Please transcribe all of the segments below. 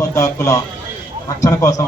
చట్టబద్ధ హక్కుల రక్షణ కోసం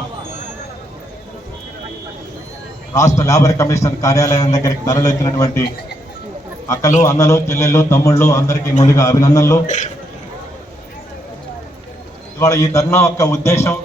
రాష్ట్ర లేబర్ కమిషనర్ కార్యాలయం దగ్గరికి ధరలు వచ్చినటువంటి అక్కలు, అన్నలు, చెల్లెళ్ళు, తమ్ముళ్ళు అందరికీ ముందుగా అభినందనలు. ఇవాళ ఈ ధర్నా యొక్క ఉద్దేశం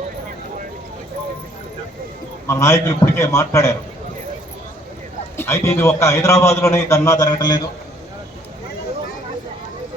మన నాయకులు ఇప్పటికే మాట్లాడారు. అయితే ఇది ఒక్క హైదరాబాద్లోనే ఈ ధర్నా జరగటం లేదు.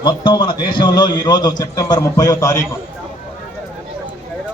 మొత్తం మన దేశంలో ఈరోజు సెప్టెంబర్ 30వ తారీఖు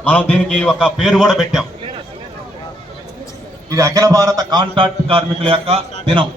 మనం దీనికి ఒక పేరు కూడా పెట్టాం. ఇది అఖిల భారత కాంట్రాక్ట్ కార్మికుల యొక్క దినం,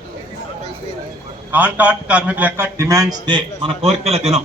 కాంట్రాక్ట్ కార్మికుల యొక్క డిమాండ్స్ డే, మన కోరికల దినం.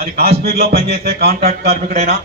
అది కాశ్మీర్లో పనిచేసే కాంట్రాక్ట్ కార్మికుడైనా,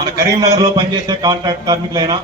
మన కరీంనగర్లో పనిచేసే కాంట్రాక్ట్ కార్మికులైనా,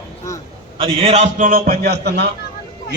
అది ఏ రాష్ట్రంలో పనిచేస్తున్నా,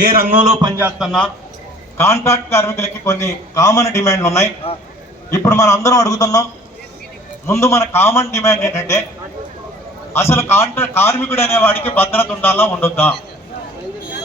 ఏ రంగంలో పనిచేస్తున్నా, కాంట్రాక్ట్ కార్మికులకి కొన్ని కామన్ డిమాండ్లు ఉన్నాయి. ఇప్పుడు మనం అందరం అడుగుతున్నాం, ముందు మన కామన్ డిమాండ్ ఏంటంటే అసలు కార్మికుడు అనేవాడికి భద్రత ఉండాలా ఉండొద్దా?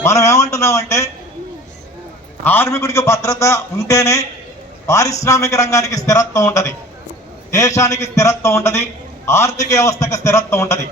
మనం ఏమంటున్నామంటే కార్మికుడికి భద్రత ఉంటేనే పారిశ్రామిక రంగానికి స్థిరత్వం ఉంటుంది, దేశానికి స్థిరత్వం ఉంటుంది, ఆర్థిక వ్యవస్థకు స్థిరత్వం ఉంటుంది.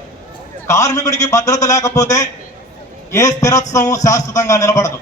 కార్మికుడికి భద్రత లేకపోతే ఏ స్థిరత్వం శాశ్వతంగా నిలబడదు.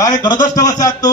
కానీ దురదృష్టవశాత్తు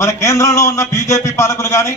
మన కేంద్రంలో ఉన్న బీజేపీ పాలకులు కానీ,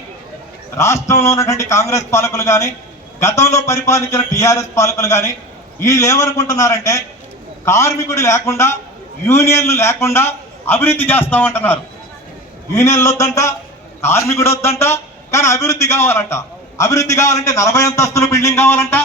రాష్ట్రంలో ఉన్నటువంటి కాంగ్రెస్ పాలకులు కానీ, గతంలో పరిపాలించిన టీఆర్ఎస్ పాలకులు కానీ వీళ్ళు ఏమనుకుంటున్నారంటే కార్మికుడు లేకుండా, యూనియన్లు లేకుండా అభివృద్ధి చేస్తామంటున్నారు. యూనియన్లు వద్దంట, కార్మికుడు వద్దంట, కానీ అభివృద్ధి కావాలంట. అభివృద్ధి కావాలంటే 40 అంతస్తుల బిల్డింగ్ కావాలంట,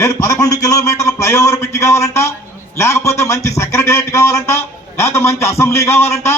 లేదు 11 కిలోమీటర్ల ఫ్లైఓవర్ బ్రిడ్జ్ కావాలంట, లేకపోతే మంచి సెక్రటేరియట్ కావాలంట, లేకపోతే మంచి అసెంబ్లీ కావాలంట,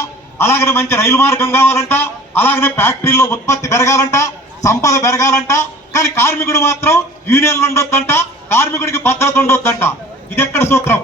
అలాగనే మంచి రైలు మార్గం కావాలంట, అలాగనే ఫ్యాక్టరీలో ఉత్పత్తి పెరగాలంట, సంపద పెరగాలంట. కానీ కార్మికుడు మాత్రం యూనియన్లు ఉండొద్దంట, కార్మికుడికి భద్రత ఉండొద్దంట. ఇది ఎక్కడ సూత్రం?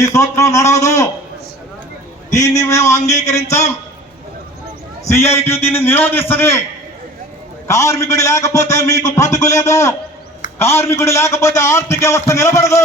ఈ సూత్రం నడవదు. దీన్ని మేము అంగీకరించాం. సిఐటి దీన్ని నిరోధిస్తుంది. కార్మికుడు లేకపోతే మీకు బతుకు లేదు, కార్మికుడు లేకపోతే ఆర్థిక వ్యవస్థ నిలబడదు.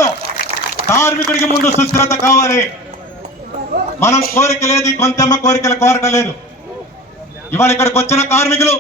కార్మికుడికి ముందు సుస్థిరత కావాలి. మనం కోరిక లేదు, కొంతమ్మ కోరికలు కోరటం లేదు. ఇవాళ ఇక్కడికి వచ్చిన కార్మికులు,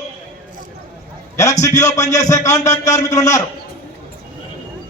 ఎలక్ట్రిసిటీలో పనిచేసే కాంట్రాక్ట్ కార్మికులు ఉన్నారు,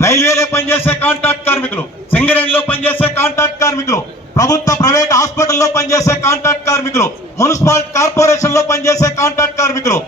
రైల్వేలో పనిచేసే కాంట్రాక్ట్ కార్మికులు, సింగరేణిలో పనిచేసే కాంట్రాక్ట్ కార్మికులు, ప్రభుత్వ ప్రైవేట్ హాస్పిటల్లో పనిచేసే కాంట్రాక్ట్ కార్మికులు, మున్సిపాలిటీ కార్పొరేషన్ లో పనిచేసే కాంట్రాక్ట్ కార్మికులు,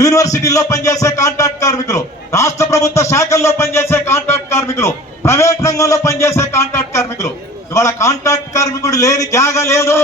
యూనివర్సిటీల్లో పనిచేసే కాంట్రాక్ట్ కార్మికులు, రాష్ట్ర ప్రభుత్వ శాఖల్లో పనిచేసే కాంట్రాక్ట్ కార్మికులు, ప్రైవేట్ రంగంలో పనిచేసే కాంట్రాక్ట్ కార్మికులు. ఇవాళ కాంట్రాక్ట్ కార్మికుడు లేని జాగా లేదు.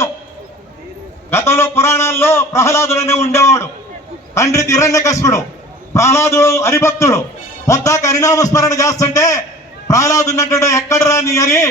గతంలో పురాణాల్లో ప్రహ్లాదుడు అనే ఉండేవాడు. తండ్రి హిరణ్యకశిపుడు, ప్రహ్లాదుడు హరిభక్తుడు. పొద్దాక హరినామస్మరణ చేస్తుంటే ప్రహ్లాదుడు అంటాడు, ఎక్కడ రాని అని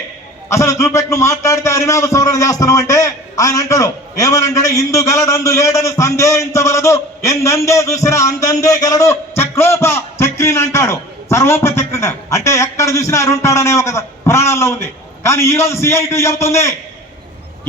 అసలు చూపెట్టు మాట్లాడితే హరినామస్మరణ చేస్తున్నాం అంటే ఆయన అంటాడు, ఏమని అంటాడు, ఇందు గలడందు లేడని సందేహించవలదు, ఎందందే చూసినా అందందే గలడు చక్రోప చక్రిని అంటాడు. సర్వోప చక్రిన అంటే ఎక్కడ చూసినా ఆయన ఉంటాడనే ఒక పురాణాల్లో ఉంది. కానీ ఈ రోజు సిఐటి చెబుతుంది,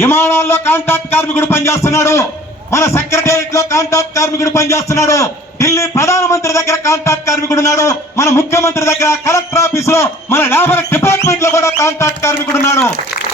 విమానాల్లో కాంట్రాక్ట్ కార్మికుడు పనిచేస్తున్నాడు, మన సెక్రటేరియట్ లో కాంట్రాక్ట్ కార్మికుడు పనిచేస్తున్నాడు, ఢిల్లీ ప్రధానమంత్రి దగ్గర కాంట్రాక్ట్ కార్మికుడు ఉన్నాడు, మన ముఖ్యమంత్రి దగ్గర, కలెక్టర్ ఆఫీస్ లో, మన లేబర్ డిపార్ట్మెంట్ లో కూడా కాంట్రాక్ట్ కార్మికుడు ఉన్నాడు.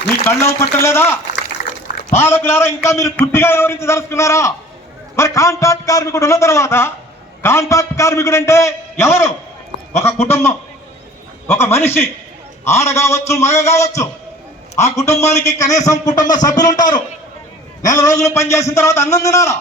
మీ కళ్ళం పట్టలేదా? పాలకులారా, ఇంకా మీరు పుట్టిగా వివరించదలుచుకున్నారా? మరి కాంట్రాక్ట్ కార్మికుడు ఉన్న తర్వాత, కాంట్రాక్ట్ కార్మికుడు అంటే ఎవరు? ఒక కుటుంబం, ఒక మనిషి, ఆడ కావచ్చు, మగ కావచ్చు. ఆ కుటుంబానికి కనీసం కుటుంబ సభ్యులు ఉంటారు. నెల రోజులు పనిచేసిన తర్వాత అన్నం తినాలా,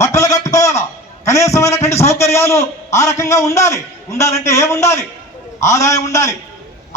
బట్టలు కట్టుకోవాలా, కనీసమైనటువంటి సౌకర్యాలు ఆ రకంగా ఉండాలి. ఉండాలంటే ఏముండాలి? ఆదాయం ఉండాలి.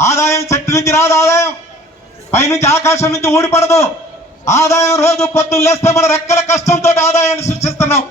ఆదాయం చెట్టు నుంచి రాదు, ఆదాయం పైనుంచి ఆకాశం నుంచి ఊడిపడదు. ఆదాయం రోజు పొద్దున్న లేస్తే మన రెక్కల కష్టంతో ఆదాయాన్ని సృష్టిస్తున్నాం.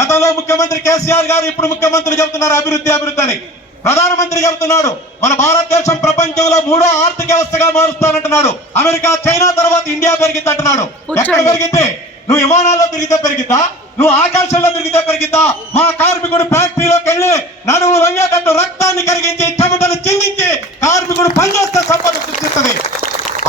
గతంలో ముఖ్యమంత్రి కేసీఆర్ గారు, ఇప్పుడు ముఖ్యమంత్రి చెబుతున్నారు అభివృద్ధి అభివృద్ధి అని. ప్రధానమంత్రి చెబుతున్నాడు మన భారతదేశం ప్రపంచంలో 3వ ఆర్థిక వ్యవస్థగా మారుస్తానంటున్నాడు. అమెరికా, చైనా తర్వాత ఇండియా పెరిగింది అంటున్నాడు. ఎక్కడ పెరిగితే? నువ్వు విమానాల్లో తిరిగితే పెరిగిద్దా? నువ్వు ఆకాశంలో తిరిగితే పెరిగిద్దా? మా కార్మికుడు ఫ్యాక్టరీలోకి వెళ్ళి నడుము వంగేటట్టు రక్తాన్ని కరిగించి చెమటను చిందించి కార్మికుడు పనిచేస్తే సంపద సృష్టిస్తుంది.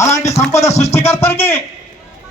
అలాంటి సంపద సృష్టికర్తనికి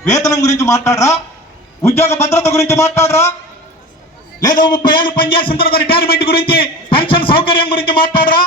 వేతనం గురించి మాట్లాడరా? ఉద్యోగ భద్రత గురించి మాట్లాడరా? లేదు 30 ఏళ్ళు పనిచేసిన తర్వాత రిటైర్మెంట్ గురించి, పెన్షన్ సౌకర్యం గురించి మాట్లాడరా?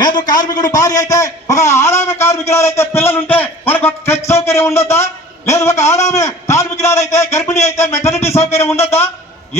లేదు కార్మికుడు భార్య అయితే, ఒక ఆడామె కార్మికురాలైతే పిల్లలుంటే వాళ్ళకి ఒక ఖర్చు సౌకర్యం ఉండొద్దా? లేదు ఒక ఆడామె కార్మికురాలైతే, గర్భిణీ అయితే మెటర్నిటీ సౌకర్యం ఉండొద్దా?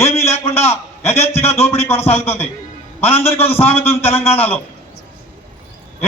ఏమీ లేకుండా యథేచ్ఛగా దోపిడీ కొనసాగుతుంది. మనందరికీ ఒక సామెత ఉంది తెలంగాణలో,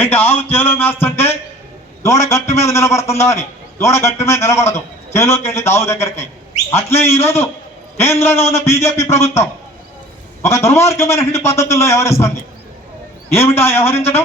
ఏంటి ఆవు చేలో మేస్తుంటే దూడ గట్టు మీద నిలబడుతుందా అని. దూడ గట్టు మీద నిలబడదు, చేలోకి వెళ్ళి ఆవు దగ్గరికి. అట్లే ఈరోజు కేంద్రంలో ఉన్న బీజేపీ ప్రభుత్వం ఒక దుర్మార్గమైనటువంటి పద్ధతుల్లో వ్యవహరిస్తుంది. ఏమిటా వ్యవహరించడం?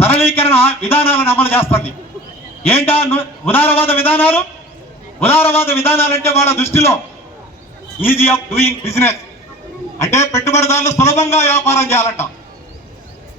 సరళీకరణ విధానాలను అమలు చేస్తుంది. ఏంటా ఉదారవాద విధానాలు? ఉదారవాద విధానాలంటే వాళ్ళ దృష్టిలో ఈజీ ఆఫ్ డూయింగ్ బిజినెస్ అంటే పెట్టుబడిదారులు సులభంగా వ్యాపారం చేయాలంట.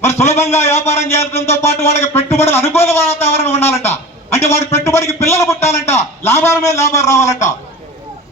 మరి సులభంగా వ్యాపారం చేయడంతో పాటు వాళ్ళకి పెట్టుబడులు అనుకూల వాతావరణం ఉండాలంట. అంటే వాడి పెట్టుబడికి పిల్లలు పుట్టాలంట, లాభాల మీద లాభాలు రావాలంట.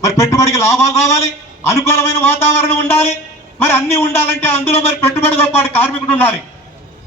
మరి పెట్టుబడికి లాభాలు రావాలి, అనుకూలమైన వాతావరణం ఉండాలి. మరి అన్ని ఉండాలంటే అందులో మరి పెట్టుబడితో పాటు కార్మికుడు ఉండాలి.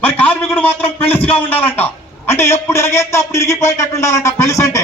మరి కార్మికుడు మాత్రం పెళ్లిగా ఉండాలంట. అంటే ఎప్పుడు ఇరగేస్తే అప్పుడు ఇరిగిపోయేటట్టు ఉండాలంట పెళ్లిస్ అంటే.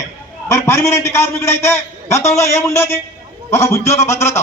మరి పర్మనెంట్ కార్మికుడు అయితే గతంలో ఏముండేది? ఒక ఉద్యోగ భద్రత.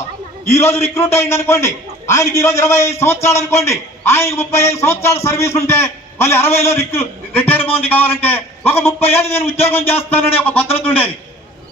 ఈ రోజు రిక్రూట్ అయింది అనుకోండి, ఆయనకి ఈ రోజు 25 సంవత్సరాలు అనుకోండి, ఆయనకి 35 సంవత్సరాల సర్వీస్ ఉంటే మళ్ళీ 60లో రిటైర్ అమౌంట్ కావాలంటే ఒక 30 ఏళ్ళు నేను ఉద్యోగం చేస్తాననే ఒక భద్రత ఉండేది.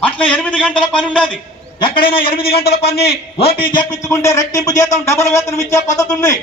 అట్లా 8 గంటల పని ఉండేది. ఎక్కడైనా 8 గంటల పని ఓటీ చేపించుకుంటే రెట్టింపు జీతం డబుల్ వేతనం ఇచ్చే పద్ధతి ఉంది.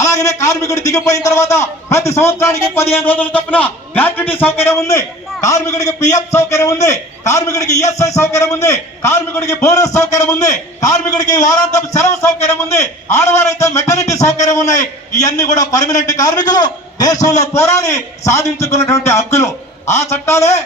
అలాగనే కార్మికుడు దిగిపోయిన తర్వాత ప్రతి సంవత్సరానికి 15 రోజుల తప్పున గ్రాట్యుటీ సౌకర్యం ఉంది, కార్మికుడికి పిఎఫ్ సౌకర్యం ఉంది, కార్మికుడికి ఈఎస్ఐ సౌకర్యం ఉంది, కార్మికుడికి బోనస్ సౌకర్యం ఉంది, కార్మికుడికి వారాంతపు సెలవు సౌకర్యం ఉంది, ఆడవారైతే మెటర్నిటీ సౌకర్యం ఉన్నాయి. ఇవన్నీ కూడా పర్మనెంట్ కార్మికులు దేశంలో పోరాడి సాధించుకున్నటువంటి హక్కులు. ఆ చట్టాలే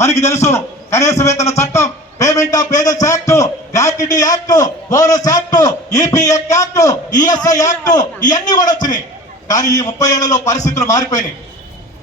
మనకి తెలుసు. కనీస వేతన చట్టం, payment of pages act, gratuity act, bonus act, EPF act, ESI act, ఇవన్నీ కూడా వచ్చినాయి. కానీ ఈ 30 ఏళ్లలో పరిస్థితులు మారిపోయినాయి.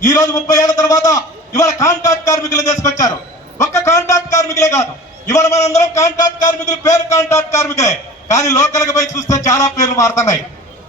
ఈ రోజు 30 ఏళ్ల తర్వాత ఇవాళ కాంట్రాక్ట్ కార్మికులు తీసుకొచ్చారు. ఒక్క కాంట్రాక్ట్ కార్మికులే కాదు, ఇవాళ మనందరం కాంట్రాక్ట్ కార్మికులు, పేరు కాంట్రాక్ట్ కార్మికులే. కానీ లోకల్కి పోయి చూస్తే చాలా పేర్లు మారుతున్నాయి.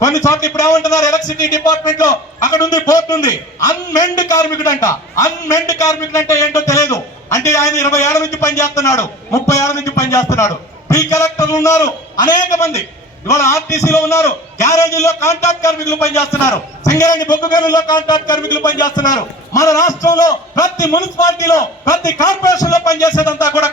కొన్ని చోట్ల ఇప్పుడు ఏమంటున్నారు, ఎలక్ట్రిసిటీ డిపార్ట్మెంట్ లో అక్కడ ఉంది, బోర్డు ఉంది, అన్మెండ్ కార్మికుడు అంట. అన్మెండ్ కార్మికుడు అంటే ఏంటో తెలియదు. అంటే ఆయన 20 ఏళ్ల నుంచి పనిచేస్తున్నాడు, 30 ఏళ్ల నుంచి పనిచేస్తున్నాడు. ప్రీ కలెక్టర్లు ఉన్నారు అనేక మంది, ఇవాళ ఆర్టీసీలో ఉన్నారు, గ్యారేజీల్లో కాంట్రాక్ట్ కార్మికులు పనిచేస్తున్నారు, సింగరేణి బొగ్గు గనుల్లో కాంట్రాక్ట్ కార్మికులు పనిచేస్తున్నారు. మన రాష్ట్రంలో ప్రతి మున్సిపాలిటీలో, ప్రతి కార్పొరేషన్ లో పనిచేసేదంతా కూడా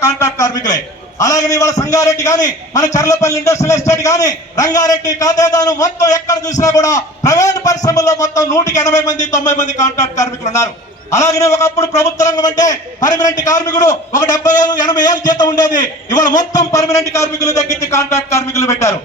కాంట్రాక్ట్ కార్మికులే. అలాగే ఇవాళ సంగారెడ్డి కానీ, మన చర్లపల్లి ఇండస్ట్రియల్ ఎస్టేట్ కానీ, రంగారెడ్డి, కాతేదాను మొత్తం ఎక్కడ చూసినా కూడా ప్రైవేట్ పరిశ్రమల్లో మొత్తం 180 మంది 90 మంది కాంట్రాక్ట్ కార్మికులు ఉన్నారు. అలాగనే ఒకప్పుడు ప్రభుత్వ రంగం అంటే పర్మనెంట్ కార్మికుడు ఒక 70 ఏళ్ళు 80 ఏళ్ళు జీతం ఉండేది. ఇవాళ మొత్తం పర్మనెంట్ కార్మికులు తగ్గించి కాంట్రాక్ట్ కార్మికులు పెట్టారు.